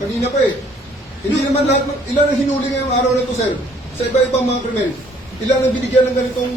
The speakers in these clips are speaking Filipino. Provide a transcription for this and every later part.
Kanina pa eh. Hindi naman lahat, ilan ang hinuli ngayong araw na ito, sir? Sa iba-ibang mga krimen. Ilan ang binigyan ng ganitong...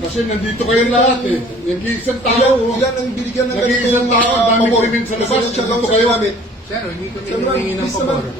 Kasi nandito kayo lahat eh. Nag-iisang tao. Ilan ang binigyan ng Nag-iisang ganitong tao, dami krimen sa labas. Siya lang Nandito sa kayo. namin. Sir, hindi kami Sir, humingi ng please pabor. naman.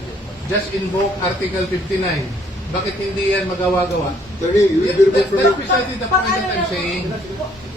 Just invoke Article 59. Bakit hindi yan magawa-gawa? Attorney, you will be removed from That's your... precisely the point that I'm saying.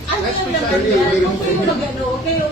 Ano That's yung precisely naman the yan? point. Huwag kayo mag-ano, huwag kayo,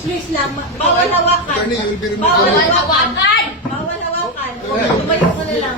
please lang, bawal hawakan. Attorney, you will be removed from Bawal your... hawakan! Bawal hawakan. Tumayo ka na lang.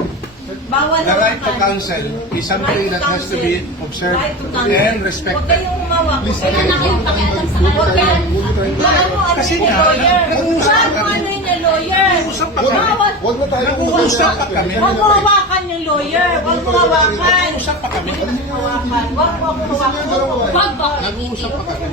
Bawal The right to hawakan. counsel is something that has to be observed Right to counsel. and Huwag respected. kayong umawak. Please, Huwag attorney. kayong pakialam sa Huwag kanila. tayo- Bawal mo ano Kasi yung nga, lawyer. nag-uusap Bawal mo ano yung lawyer. Nag-uusap pa kami. Bawal. Huwag na tayo Nag-uusap pa kami. Huwag mo hawakan yung lawyer. Huwag mo hawakan. Usap pa kami. Hawakan. Huwag mo ako hawakan. Huwag ba? Nag-uusap pa kami.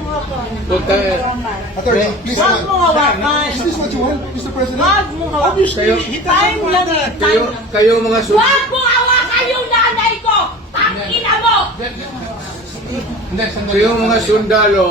Attorney, please Huwag mo naman. hawakan. Is this what you want, Mr. President? Huwag mo hawakan. Time lang eh. Time lang. Kayo mga Huwag mo hawakan yung nanay ko! Tangina mo! Hindi, sandali. Kayo mga sundalo,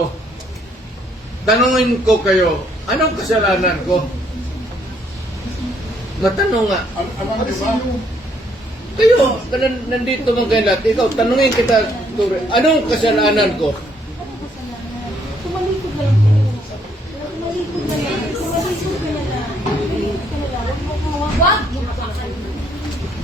tanungin ko kayo, anong kasalanan ko? Matanong nga. Alam niyo ba? Kayo, nandito mga kayo lahat, ikaw, tanungin kita, Ture, anong kasalanan ko? Tumalikod na lang. Tumalikod na lang. Tumalikod ka na lang. Tumalikod ka na lang. Huwag mo hawakan. Huwag mo hawakan.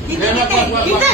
Hindi, hindi, hindi.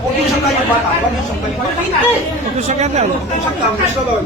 Huwag yung isang tayo bata. Huwag yung isang tayo bata. Huwag yung isang tayo. Huwag yung isang tayo. Gusto doon.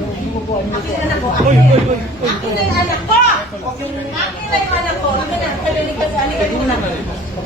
Akin na po. Akin na yung anak ko. Akin na yung anak ko. Akin na. Halika dito na.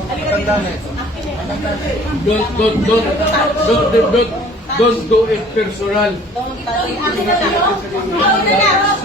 Halika dito. Akin na yung anak ko. Don't do it personal. Akin na lang. Akin na lang.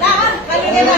Lahat. Halika na.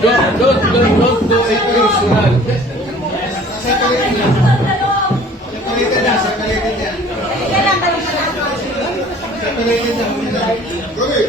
Don't do it personal. Okay.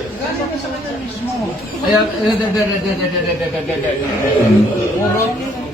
Kaya,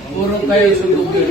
puro kayo sundugin.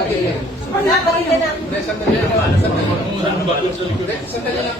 Halika na. Sandali lang. Sandali lang.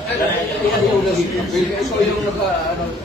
Ikaw yung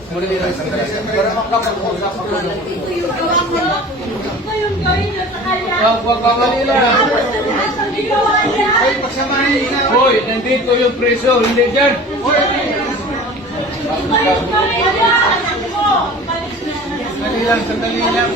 muli lang sandali. Para makapag-usap ako. Ngayong gawin na sa kanya. Wag ka Manila. Ang ginawa niya. Hoy, nandito yung preso, hindi dyan. Ngayong gawin niya. Anak mo. Sandali lang. Sandali lang.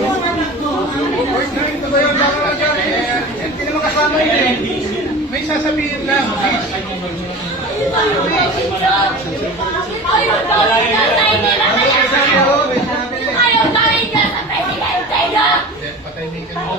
Hindi naman kasama yun eh. May sasabihin lang. Ayun gawin niya sa inila. Ayun gawin niya sa presidente niya. Patahimikan mo.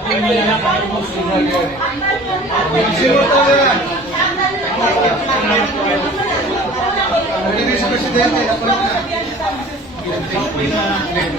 Sa presidente.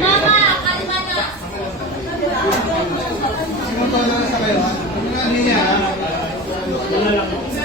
Mama, kalma na. Simuntol na sa kayo. Ano na niya?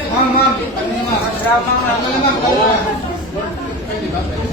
Ma'am, ma'am. Ano naman? Ano naman?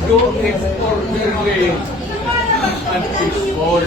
Do it orderly and peaceful.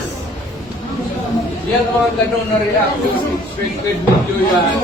Yan mga ganun na reaction, expected video yan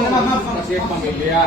kasi pamilya.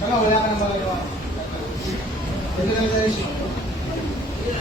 Wala ka nang magagawa. Ito na lang issue.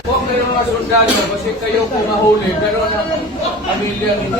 Huwag kayo mga sundalo kasi kayo kung mahuli, pero ang pamilya ninyo.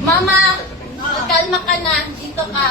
Mama, kalma ka na. Dito ka.